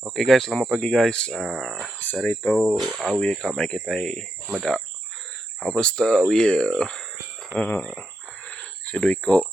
Oke guys, selamat pagi guys. Sarito awi kamay kitay mada. Hapusta awi. Si Duiko.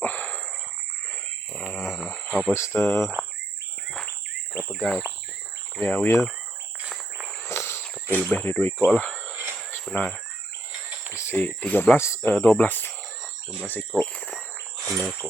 Hapusta kapagay. Kaya awi. Tapi lebih dari Duiko lah. Sebenarnya si 12 iko. Ano ko.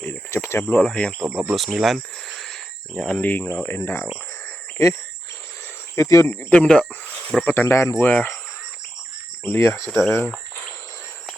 Pecah-pecah blok lah yang top 29. Yang anding atau endang. Oke. Itu kita minta berapa tandaan buah kuliah sudah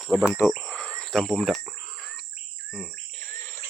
berbentuk tampung dak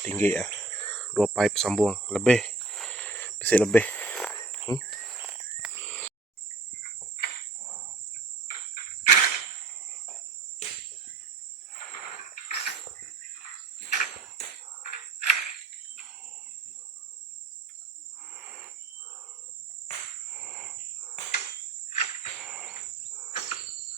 tinggi ya, 2 pipe sambung lebih bisa lebih.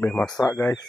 Lebih masak guys.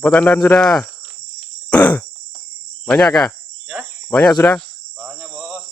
Apa tandaan sudah? Banyak kah? Ya? Banyak sudah? Banyak bos.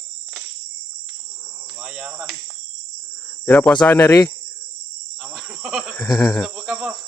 Lumayan. Tidak puasaan hari? Aman bos. Kita buka bos.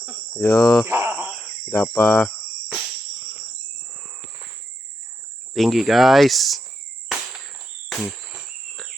Yo, tidak apa. Tinggi guys.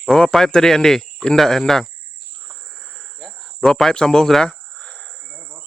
Berapa pipe tadi Andi? Endang. Ya? 2 pipe sambung sudah? Sudah bos.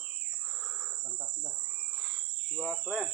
Mantap sudah. 2 klem.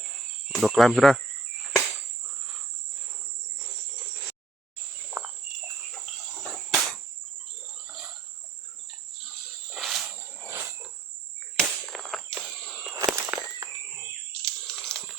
2 klem sudah?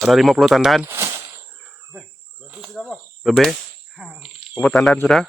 Ada 50 tandaan? Lebih sudah bos. Lebih? Berapa tandaan sudah?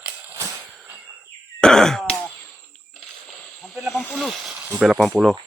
Hampir 80. Sampai 80.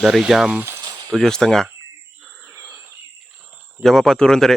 Dari jam 7.30. Jam apa turun tadi?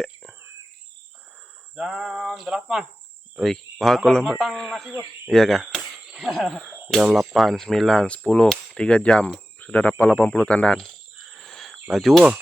Jam 8. Wih, mahal kalau matang nasi bos. iya kah? Jam 8, 9, 10, 3 jam sudah dapat 80 tandaan. Laju oh.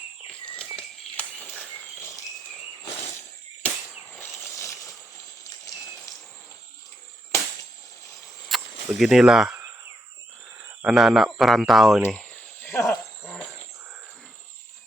Beginilah anak-anak perantau ini.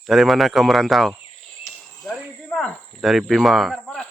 Dari mana kau merantau? Dari Bima. Dari Bima. Dengar Barat.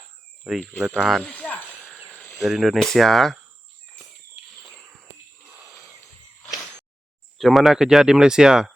Wih, boleh tahan. Indonesia. Dari Indonesia. Macam mana kerja di Malaysia?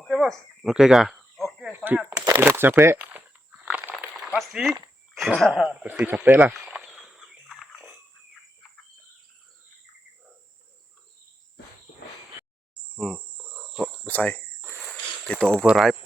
Oke bos. Oke kah? Oke sangat. Tidak capek? Pasti. Pasti capek lah. Oh, besar. Itu overripe.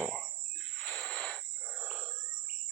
Oh,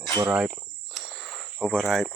overripe. Overripe.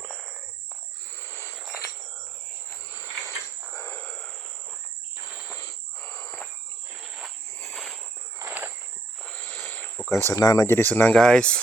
Bukan senang nak jadi senang guys.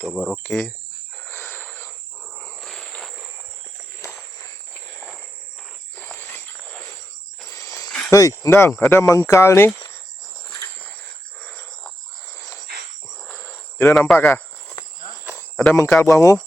Itu baru okey. Hei, Endang, ada mengkal ni. Tidak nampak kah? Ada mengkal buahmu?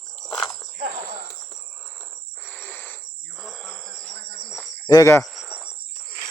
Ya kah?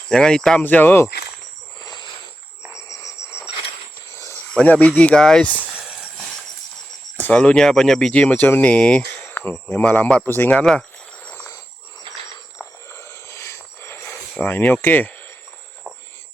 Jangan hitam saja. Oh. Banyak biji guys. Selalunya banyak biji macam ni. Memang lambat pusingan lah. Ini okey.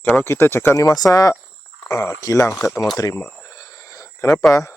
Kalau kita cakap ni masak, kilang tak mau terima. Kenapa?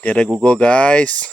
Tiada Google guys.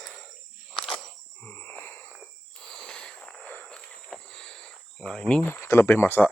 Ini terlebih masak.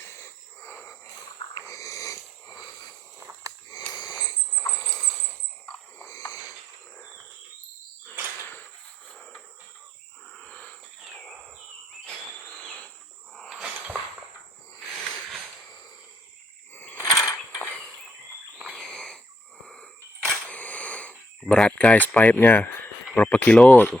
Berat guys pipe-nya. Berapa kilo tuh?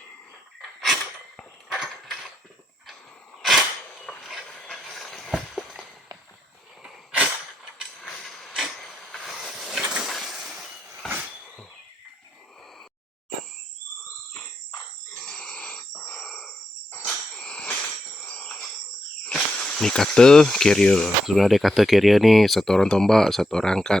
Ni kata carrier. Sebenarnya kata carrier ni satu orang tombak, satu orang angkat.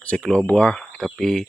Saya keluar buah, tapi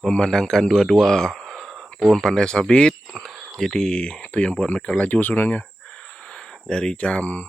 memandangkan dua-dua pun pandai sabit. Jadi itu yang buat mereka laju sebenarnya. Dari jam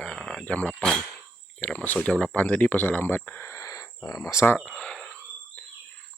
8. Kira masuk jam 8 tadi pasal lambat masak.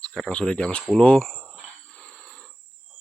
Sekarang sudah jam 10.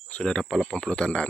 Sudah dapat 80 tandan.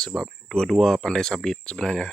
Sebab dua-dua pandai sabit sebenarnya.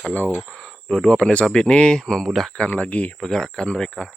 Kalau dua-dua pandai sabit ni memudahkan lagi pergerakan mereka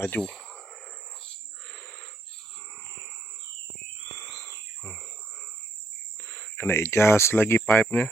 laju. Kena adjust lagi pipe-nya.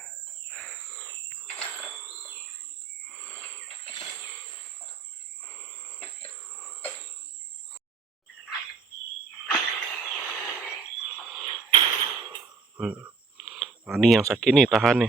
Ni yang sakit ni, tahan ni.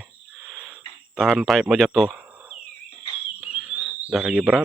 Tahan pipe mau jatuh. Dah lagi berat.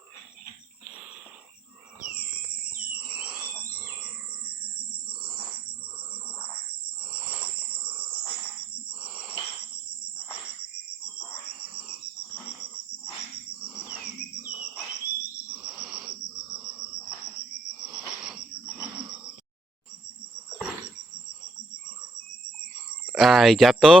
Jatuh.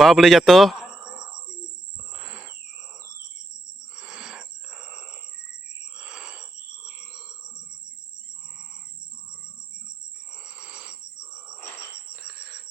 Apa boleh jatuh?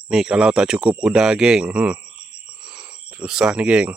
Ni kalau tak cukup kuda geng. Susah ni geng.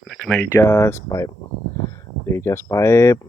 Nak kena adjust pipe. Dia adjust pipe.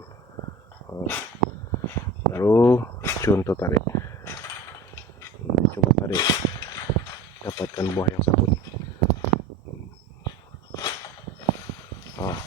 Baru cun tu tarik. makan buah yang satu ni. Oh.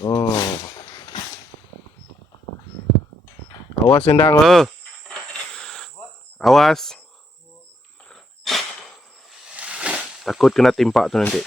Oh. Awas Endang lo. Awas. Takut kena timpa tu nanti.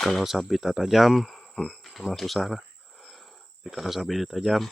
Kalau sabit tak tajam, memang susah lah. Tapi kalau sabit dia tajam,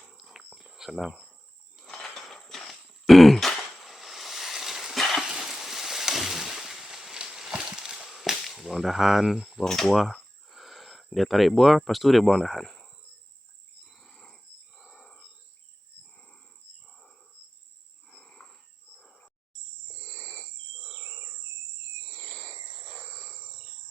senang. Buang dahan, buang buah. Dia tarik buah, lepas tu dia buang dahan.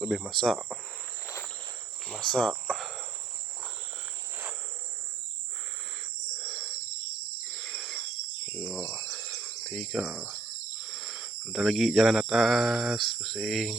Lebih masak. Masak. Dua, tiga. Ada lagi jalan atas, pusing.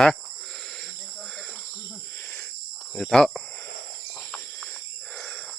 Hah? Nggak tahu.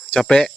Capek.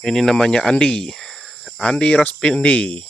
Ini namanya Andi. Andi Rospindi.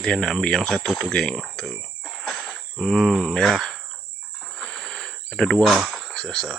Dia nak ambil yang satu tu, geng. Tuh. Merah. Ada dua, saya rasa.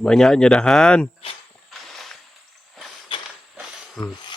Banyaknya dahan.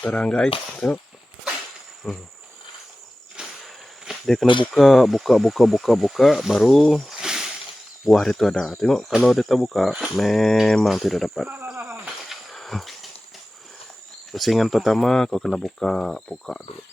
Terang guys, tengok. Dia kena buka, baru buah itu ada. Tengok, kalau dia tak buka, memang tidak dapat. Pusingan pertama kau kena buka dulu.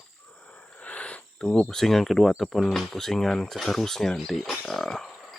Tunggu pusingan kedua ataupun pusingan seterusnya nanti.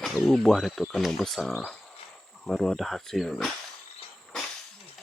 Baru buah itu akan besar. Baru ada hasil.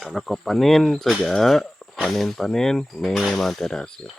Kalau kau panen saja, panen memang tidak ada hasil.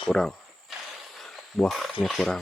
Kurang. Buahnya kurang.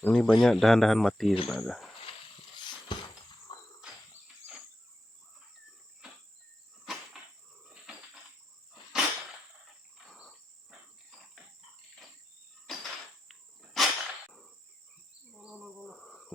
Ini banyak dahan-dahan mati sebenarnya.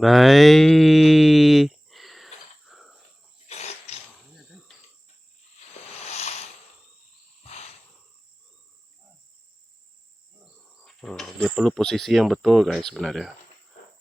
Baik. Dia perlu posisi yang betul guys sebenarnya.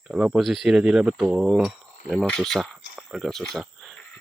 Kalau posisi dia tidak betul, memang susah, agak susah.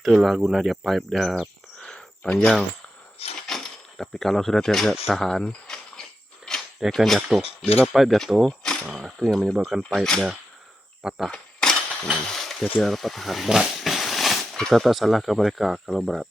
Itulah guna dia pipe dia panjang. Tapi kalau sudah tidak tahan, dia akan jatuh. Bila pipe jatuh, itu yang menyebabkan pipe dia patah. Dia tidak dapat tahan, berat. Kita tak salahkan mereka kalau berat.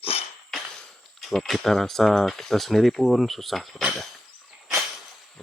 Sebab kita rasa kita sendiri pun susah sebenarnya.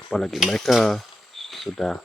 Apalagi mereka sudah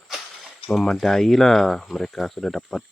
memadai lah, mereka sudah dapat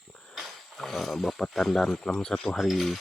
berapa tandan dalam satu hari.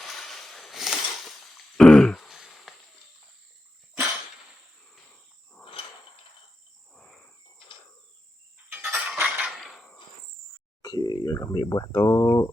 Okey, yang ambil buah tu.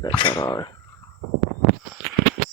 Tak cara.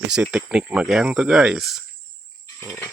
Isi teknik magang tu guys.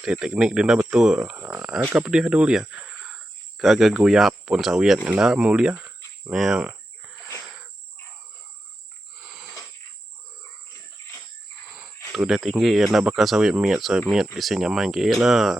Teknik dia dah betul. Agak pedih dulu ya. Kagak goyap pun sawit nak mulia. Memang. Tu dah tinggi ya nak bakal sawit miat bisa nyaman ke lah.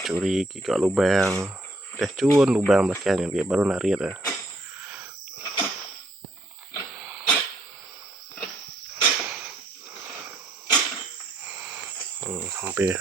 Curi kat lubang. Dah cun lubang belakang dia baru narik dah.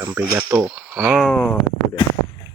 Hampir jatuh. Itu dia.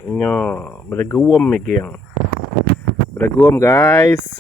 Nya, berguam ni geng. Berguam guys.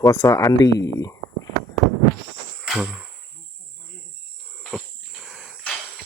Kuasa Andi.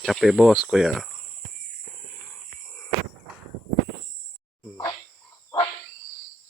Capek bos ko ya.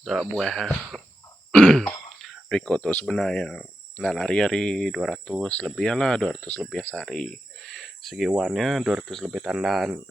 Dah buah. Riko tu sebenarnya nak lari-lari 200 lebih lah, 200 lebih sehari. Segi uannya 200 lebih tandan.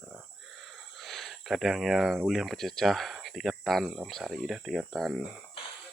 Kadangnya uli yang pececah 3 tan dalam sehari dah 3 tan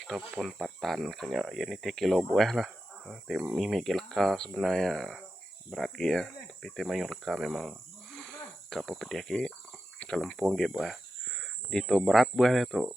ataupun 4 tan kena ya ni 3 kilo buah lah. Mimi gelka sebenarnya berat dia, tapi tema yang leka memang apa pedia ke kelempung ke buah. Itu berat buah tu.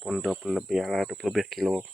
Pun 20 lebih lah, 20 lebih kilo.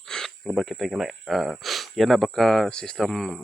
Lebih kita kena ya nak bakal sistem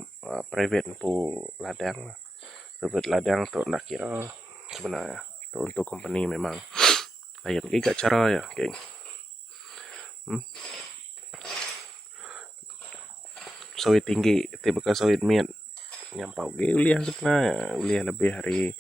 private pu ladang lah. Private ladang tu nak kira sebenarnya tu untuk company memang lain gak cara ya geng. Sawit tinggi tiba bakal sawit miat nyampau ge uliah sebenarnya uliah lebih hari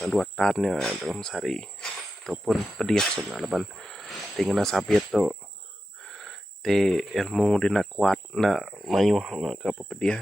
2 tannya dalam sehari ataupun pediah sebenarnya leban tinggal sabit tu te ilmu dia nak kuat nak mayuh ke apa pediah.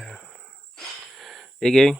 Geng.